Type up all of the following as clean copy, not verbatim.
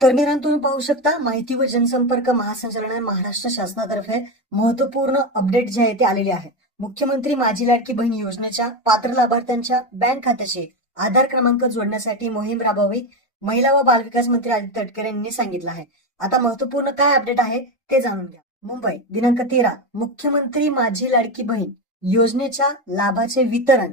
तर मित्रांनो, तुम्ही पाहू शकता माहिती व जनसंपर्क महासंचालनालय महाराष्ट्र शासनातर्फे महत्वपूर्ण अपडेट जे आहे ते आलेले आहे। मुख्यमंत्री माझी लाडकी बहीण योजनेच्या पात्र लाभार्थ्यांच्या बँक खात्याशी आधार क्रमांक जोडण्यासाठी मोहीम राबवावी, महिला व बालविकास मंत्री आदित्य तटकरे यांनी सांगितलं आहे। आता महत्वपूर्ण काय अपडेट आहे ते जाणून घ्या। मुंबई दिनांक 13 मुख्यमंत्री माझी लाडकी बहीण योजनेच्या लाभाचे वितरण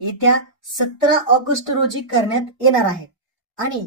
येत्या 17 ऑगस्ट रोजी करण्यात येणार आहे आणि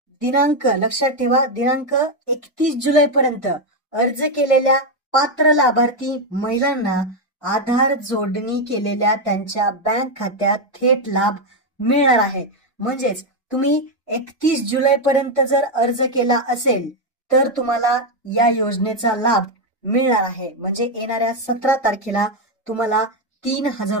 दिनांक लक्षात ठेवा, दिनांक 31 जुलै पर्यंत अर्ज केलेल्या पात्र लाभार्थी महिलांना आधार जोडणी केलेल्या त्यांच्या बँक खात्यात थेट लाभ मिळणार आहे। म्हणजेच तुम्ही 31 जुलै पर्यंत जर अर्ज केला असेल तर तुम्हाला या योजनेचा लाभ मिळणार आहे। म्हणजे येणाऱ्या 17 तारखेला तुम्हाला 3000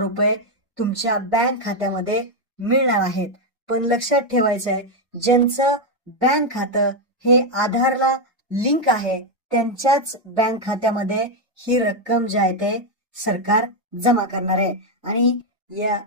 रुपये तुमच्या बँक खात्यामध्ये मिळणार आहेत। पण लक्षात ठेवायचं आहे, ज्यांचं बँक खातं हे आधारला लिंक आहे त्यांच्याच बँक खात्यामध्ये ही रक्कम जी आहे ते सरकार जमा करणार आहे। आणि या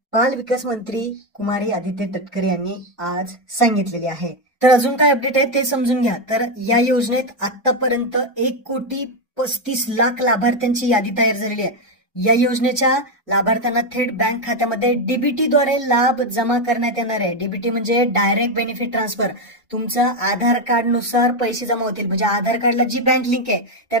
बाल विकास मंत्री कुमारी आदित्य तटकरे यांनी आज सांगितलेले आहे। तर अजून काय अपडेट आहे ते समजून घ्या। तर या योजनेत आतापर्यंत 1,35,00,000 लाभार्थ्यांची यादी तयार झालेली आहे। या योजनेच्या लाभार्थ्यांना थेट बँक खात्यामध्ये डीबीटी द्वारे लाभ जमा करण्यात येणार आहे। डीबीटी म्हणजे डायरेक्ट बेनिफिट ट्रान्सफर। तुमचा आधार कार्ड नुसार पैसे जमा होतील। म्हणजे आधार कार्डला जी बँक लिंक आहे त्या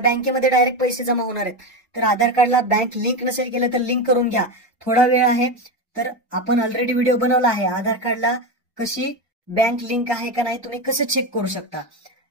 बँकेमध्ये डायरेक्ट पैसे जमा होणार आहेत। तर आधार कार्डला बँक लिंक नसेल केलं तर लिंक करून घ्या, थोडा वेळ आहे। तर आपण ऑलरेडी व्हिडिओ बनवला आहे, आधार कार्डला कशी बँक लिंक आहे का नाही तुम्ही कसं चेक करू शकता।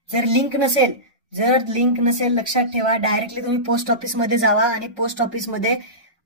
जर लिंक नसेल लक्षात ठेवा, डायरेक्टली तुम्ही पोस्ट ऑफिस मध्ये जावा आणि पोस्ट ऑफिस मध्ये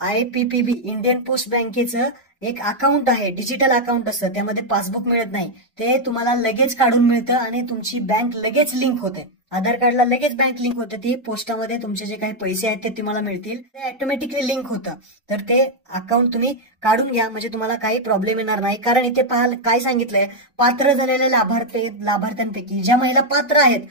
IPPB इंडियन पोस्ट बँकेचं एक अकाउंट आहे, डिजिटल अकाउंट असतं, त्यामध्ये पासबुक मिळत नाही, ते तुम्हाला लगेच काढून मिळतं आणि तुमची बँक लगेच लिंक होते। आधार कार्डला लगेच बँक लिंक होते, ती पोस्टामध्ये तुमचे जे काही पैसे आहेत ते तुम्हाला मिळतील, ते ऑटोमॅटिकली लिंक होतं। तर ते अकाउंट तुम्ही काढून घ्या, म्हणजे तुम्हाला काही प्रॉब्लेम येणार नाही। कारण इथे पहा काय सांगितलंय, पात्र झालेल्या लाभार्थ्यांपैकी ज्या महिला पात्र आहेत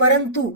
परंतु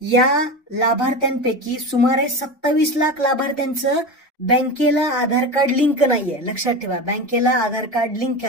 या लाभार्थ्यांपैकी सुमारे 27 लाख लाभार्थ्यांचं बँकेला आधार कार्ड लिंक नाहीये। लक्षात ठेवा, बँकेला आधार कार्ड लिंक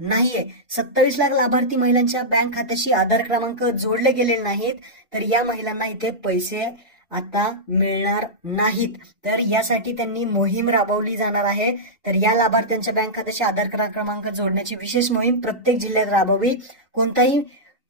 नाहीये। 27 लाख लाभार्थी महिलांच्या बँक खात्याशी आधार क्रमांक जोडले गेलेले नाहीत, तर या महिलांना इथे पैसे आता मिळणार नाहीत। तर यासाठी त्यांनी मोहीम राबवली जाणार आहे। तर या लाभार्थ्यांच्या बँक खात्याशी आधार क्रमांक जोडण्याची विशेष मोहीम प्रत्येक जिल्ह्यात राबवावी।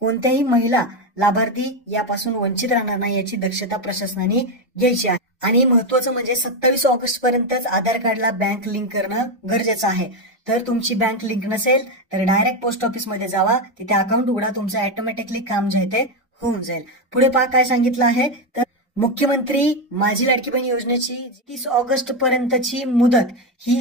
कोणत्याही महिला लाभार्थी यापासून वंचित राहणार नाही याची दक्षता प्रशासनाने घ्यायची आहे। आणि महत्वाचं म्हणजे 27 ऑगस्ट पर्यंतच आधार कार्डला बँक लिंक करणं गरजेचं आहे। तर तुमची बँक लिंक नसेल तर डायरेक्ट पोस्ट ऑफिस मध्ये जावा, तिथे अकाउंट उघडा, तुमचं ऑटोमॅटिकली काम जे आहे ते होऊन जाईल। पुढे पहा काय सांगितलं आहे, तर मुख्यमंत्री माझी लाडकी बहीण योजनेची 30 ऑगस्ट पर्यंतची मुदत ही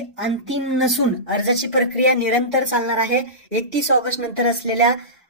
अंतिम नसून अर्जाची प्रक्रिया निरंतर चालणार आहे। 31 ऑगस्ट नंतर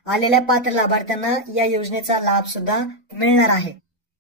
आलेल्या पात्र लाभार्थ्यांना या योजनेचा लाभ सुद्धा मिळणार आहे,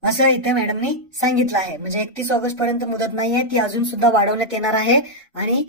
असं इथे मॅडमनी सांगितलं आहे। म्हणजे 31 ऑगस्ट पर्यंत मुदत नाहीये, ती अजून सुद्धा वाढवण्यात येणार आहे आणि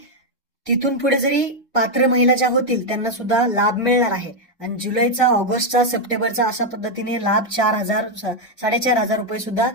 तिथून पुढे जरी पात्र महिला ज्या होतील त्यांना सुद्धा लाभ मिळणार आहे। आणि जुलैचा, ऑगस्टचा, सप्टेंबरचा अशा पद्धतीने लाभ 4,000-4,500 रुपये सुद्धा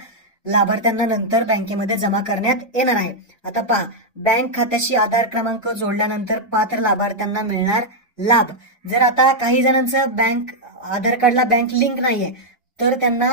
लाभार्थ्यांना नंतर बँकेमध्ये जमा करण्यात येणार आहे। आता पहा, बँक खात्याशी आधार क्रमांक जोडल्यानंतर पात्र लाभार्थ्यांना मिळणार लाभ। जर आता काही जणांचं आधार कार्डला बँक लिंक नाहीये तर त्यांना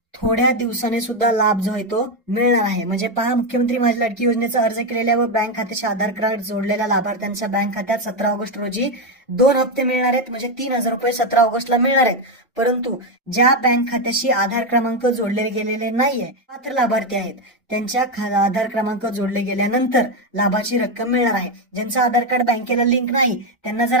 थोड्या दिवसाने सुद्धा लाभ जो आहे तो मिळणार आहे। म्हणजे पहा, मुख्यमंत्री माझी लाडकी योजनेचा अर्ज केलेल्या व बँक खात्याशी आधार कार्ड जोडलेल्या लाभार्थ्यांच्या बँक खात्यात 17 ऑगस्ट रोजी 2 हप्ते मिळणार आहेत। म्हणजे 3000 रुपये 17 ऑगस्टला मिळणार आहेत। परंतु ज्या बँक खात्याशी आधार क्रमांक जोडले गेलेले नाहीये, पात्र लाभार्थी आहेत, त्यांच्या आधार क्रमांक जोडले गेल्यानंतर लाभाची रक्कम मिळणार आहे। ज्यांचं आधार कार्ड बँकेला लिंक नाही त्यांना जर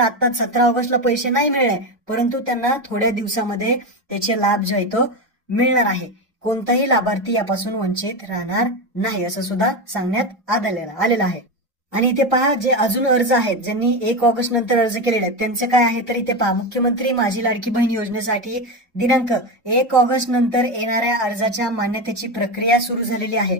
आता 17 ऑगस्टला पैसे नाही मिळले, परंतु त्यांना थोड्या दिवसामध्ये त्याचे लाभ जो आहे तो मिळणार आहे। कोणताही लाभार्थी यापासून वंचित राहणार नाही, असं सुद्धा सांगण्यात आलेलं आहे। आणि इथे पहा, जे अजून अर्ज आहेत ज्यांनी 1 ऑगस्ट नंतर अर्ज केलेले आहेत त्यांचे काय आहे, तर इथे पहा, मुख्यमंत्री माझी लाडकी बहीण योजनेसाठी दिनांक 1 ऑगस्ट नंतर येणाऱ्या अर्जाच्या मान्यतेची प्रक्रिया सुरू झालेली आहे।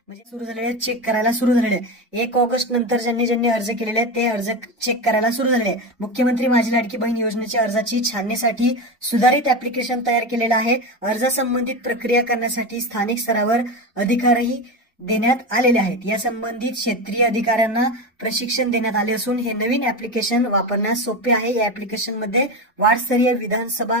म्हणजे चेक करायला सुरू झालेले। 1 ऑगस्ट नंतर ज्यांनी अर्ज केलेले आहेत ते अर्ज चेक करायला सुरू झालेले। मुख्यमंत्री माझी लाडकी बहीण योजनेच्या अर्जाची छाननीसाठी सुधारित ऍप्लिकेशन तयार केलेलं आहे। अर्जासंबंधित प्रक्रिया करण्यासाठी स्थानिक स्तरावर अधिकारी देण्यात आलेले आहेत. या संबंधित क्षेत्रीय अधिकाऱ्यांना प्रशिक्षण देण्यात आले असून हे नवीन ऍप्लिकेशन वापरण्यास सोपे आहे. या ऍप्लिकेशन मध्ये वार्डस्तरीय विधानसभा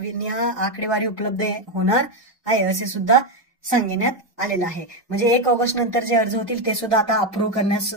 निहाय आकडेवारी उपलब्ध होणार आहे असे सुद्धा सांगण्यात आलेलं आहे. म्हणजे 1 ऑगस्ट नंतर जे अर्ज होतील ते सुद्धा आता अप्रूव्ह करण्यास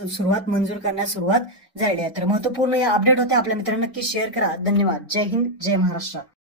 मंजूर करण्यास सुरुवात झाली आहे. तर महत्वपूर्ण या अपडेट होत्या. आपल्या मित्रांना नक्की शेअर करा. धन्यवाद. जय हिंद, जय महाराष्ट्र.